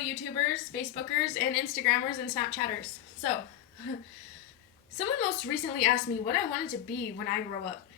YouTubers, Facebookers, and Instagrammers and Snapchatters. So, someone most recently asked me what I wanted to be when I grow up,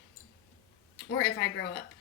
or if I grow up.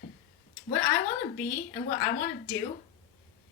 What I want to be and what I want to do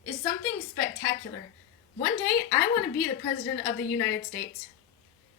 is something spectacular. One day, I want to be the President of the United States.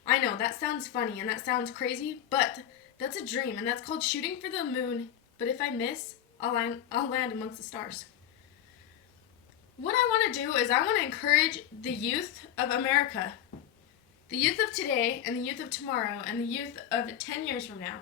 I know, that sounds funny and that sounds crazy, but that's a dream, and that's called shooting for the moon. But if I miss, I'll land amongst the stars. What I want to do is I want to encourage the youth of America, the youth of today and the youth of tomorrow and the youth of 10 years from now,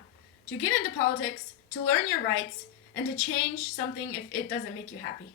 to get into politics, to learn your rights, and to change something if it doesn't make you happy.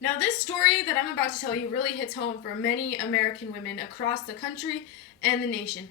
Now, this story that I'm about to tell you really hits home for many American women across the country and the nation.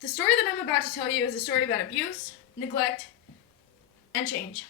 The story that I'm about to tell you is a story about abuse, neglect, and change.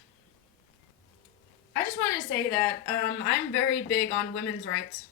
I just wanted to say that I'm very big on women's rights.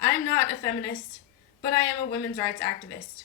I'm not a feminist, but I am a women's rights activist.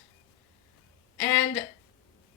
And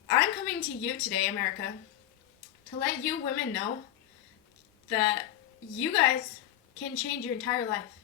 I'm coming to you today, America, to let you women know that you guys can change your entire life.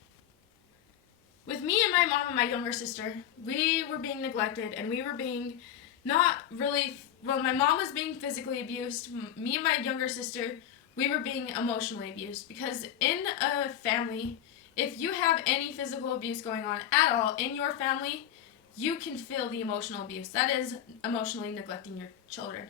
With me and my mom and my younger sister, we were being neglected, and we were being my mom was being physically abused. Me and my younger sister, we were being emotionally abused, because in a family, if you have any physical abuse going on at all in your family, you can feel the emotional abuse. That is emotionally neglecting your children.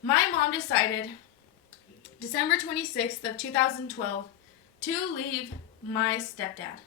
My mom decided December 26th of 2012 to leave my stepdad.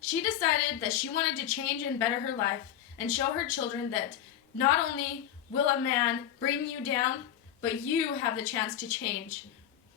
She decided that she wanted to change and better her life and show her children that not only will a man bring you down, but you have the chance to change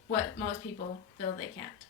what most people feel they can't.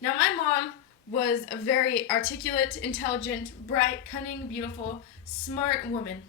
Now, my mom was a very articulate, intelligent, bright, cunning, beautiful, smart woman.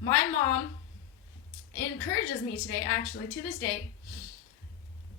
My mom encourages me today, actually, to this day,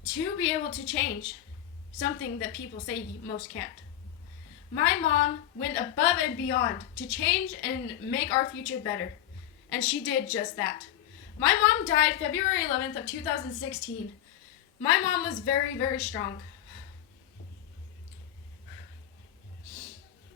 to be able to change something that people say most can't. My mom went above and beyond to change and make our future better, and she did just that. My mom died February 11th of 2016. My mom was very, very strong.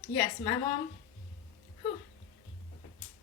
Yes, my mom. Whew.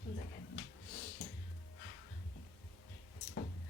1 second.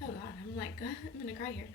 Oh God, I'm gonna cry here.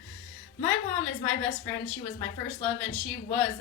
My mom is my best friend. She was my first love, and she was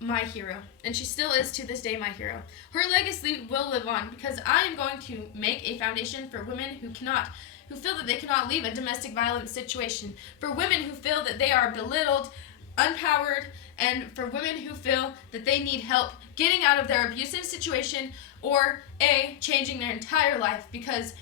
my hero. And she still is to this day my hero. Her legacy will live on, because I am going to make a foundation for women who feel that they cannot leave a domestic violence situation, for women who feel that they are belittled, unpowered, and for women who feel that they need help getting out of their abusive situation, or A, changing their entire life, because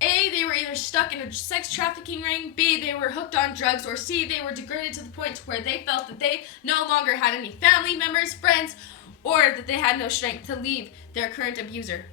A, they were either stuck in a sex trafficking ring, B, they were hooked on drugs, or C, they were degraded to the point where they felt that they no longer had any family members, friends, or that they had no strength to leave their current abuser.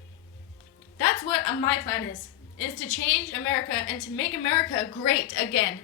That's what my plan is to change America and to make America great again.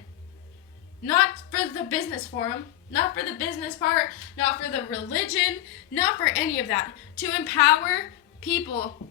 Not for the business forum, not for the business part, not for the religion, not for any of that. To empower people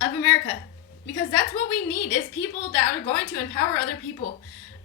of America. Because that's what we need, is people that are going to empower other people.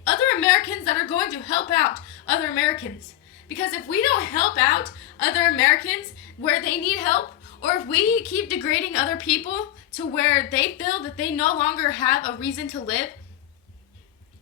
Other Americans that are going to help out other Americans. Because if we don't help out other Americans where they need help, or if we keep degrading other people to where they feel that they no longer have a reason to live,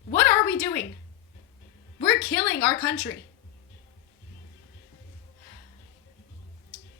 what are we doing? We're killing our country.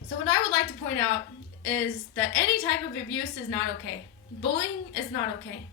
So what I would like to point out is that any type of abuse is not okay. Bullying is not okay.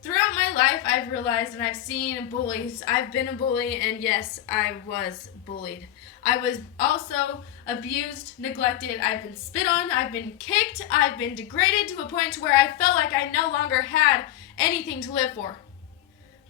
Throughout my life, I've realized and I've seen bullies. I've been a bully, and yes, I was bullied. I was also abused, neglected. I've been spit on. I've been kicked. I've been degraded to a point where I felt like I no longer had anything to live for.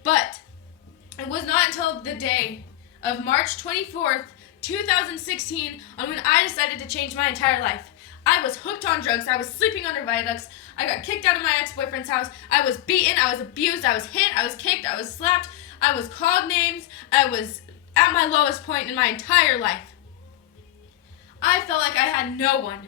But it was not until the day of March 24th, 2016, on when I decided to change my entire life. I was hooked on drugs. I was sleeping under viaducts. I got kicked out of my ex-boyfriend's house. I was beaten. I was abused. I was hit. I was kicked. I was slapped. I was called names. I was at my lowest point in my entire life. I felt like I had no one.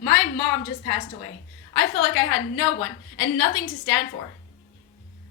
My mom just passed away. I felt like I had no one and nothing to stand for.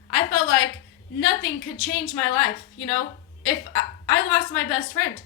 I felt like nothing could change my life, you know? If I lost my best friend,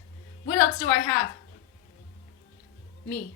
what else do I have? Me.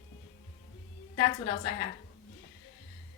That's what else I had.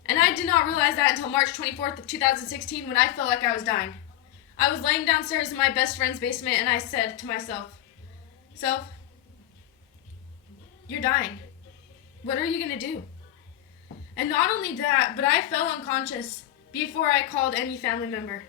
And I did not realize that until March 24th of 2016 when I felt like I was dying. I was laying downstairs in my best friend's basement and I said to myself, Self, you're dying. What are you going to do? And not only that, but I fell unconscious before I called any family member.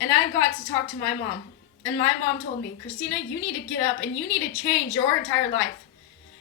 And I got to talk to my mom. And my mom told me, Christina, you need to get up and you need to change your entire life.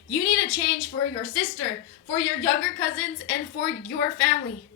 You need to change for your sister, for your younger cousins, and for your family.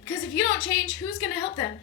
Because if you don't change, who's going to help them?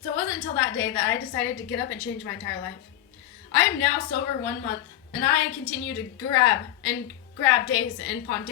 So it wasn't until that day that I decided to get up and change my entire life. I am now sober 1 month, and I continue to grab days and upon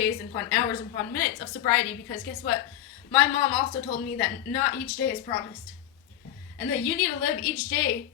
hours and upon minutes of sobriety because guess what? My mom also told me that not each day is promised, and that you need to live each day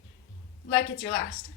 like it's your last.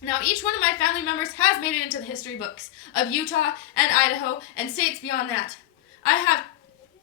Now, each one of my family members has made it into the history books of Utah and Idaho and states beyond that. I have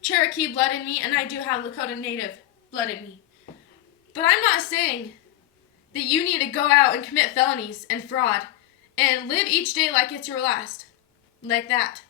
Cherokee blood in me, and I do have Lakota Native blood in me. But I'm not saying that you need to go out and commit felonies and fraud and live each day like it's your last. Like that.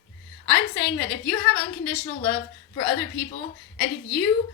I'm saying that if you have unconditional love for other people, and if you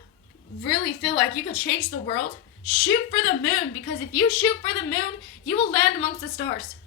really feel like you could change the world, shoot for the moon, because if you shoot for the moon, you will land amongst the stars.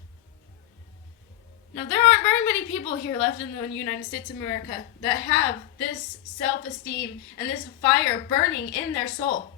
Now, there aren't very many people here left in the United States of America that have this self-esteem and this fire burning in their soul.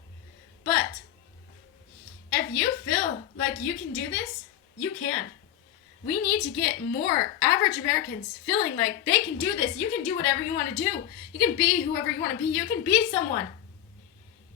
But if you feel like you can do this, you can. We need to get more average Americans feeling like they can do this. You can do whatever you want to do. You can be whoever you want to be. You can be someone.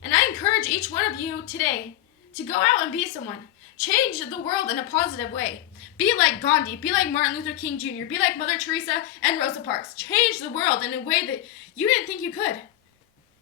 And I encourage each one of you today to go out and be someone. Change the world in a positive way. Be like Gandhi. Be like Martin Luther King Jr. Be like Mother Teresa and Rosa Parks. Change the world in a way that you didn't think you could.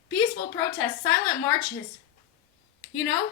Peaceful protests, silent marches. You know?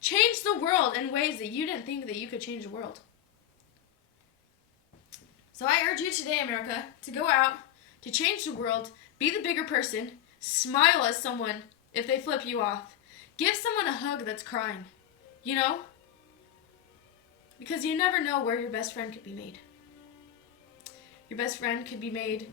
Change the world in ways that you didn't think that you could change the world. So I urge you today, America, to go out, to change the world, be the bigger person, smile at someone if they flip you off. Give someone a hug that's crying. You know? Because you never know where your best friend could be made. Your best friend could be made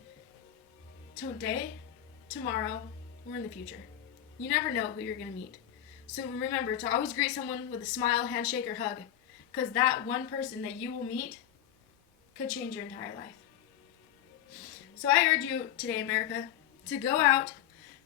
today, tomorrow, or in the future. You never know who you're going to meet. So remember to always greet someone with a smile, handshake, or hug. Because that one person that you will meet could change your entire life. So I urge you today, America, to go out,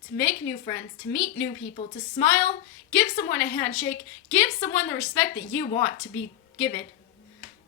to make new friends, to meet new people, to smile, give someone a handshake, give someone the respect that you want to be given.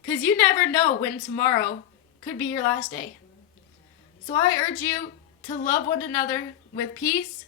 Because you never know when tomorrow could be your last day. So I urge you to love one another with peace,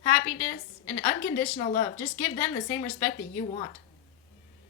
happiness, and unconditional love. Just give them the same respect that you want.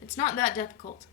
It's not that difficult.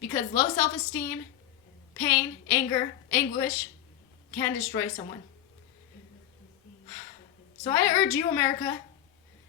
Because low self-esteem, pain, anger, anguish can destroy someone. So I urge you, America,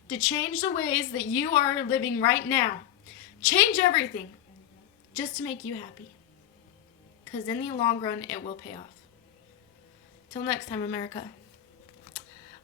to change the ways that you are living right now. Change everything just to make you happy. Because in the long run, it will pay off. Till next time, America,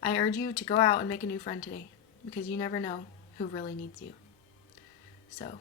I urge you to go out and make a new friend today. Because you never know who really needs you. So,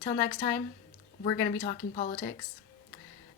till next time, we're going to be talking politics.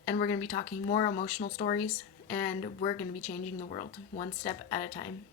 And we're going to be talking more emotional stories. And we're going to be changing the world one step at a time.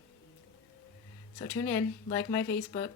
So tune in, like my Facebook,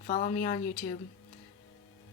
follow me on YouTube,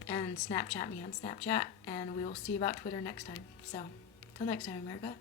and Snapchat me on Snapchat, and we will see about Twitter next time. So, till next time, America.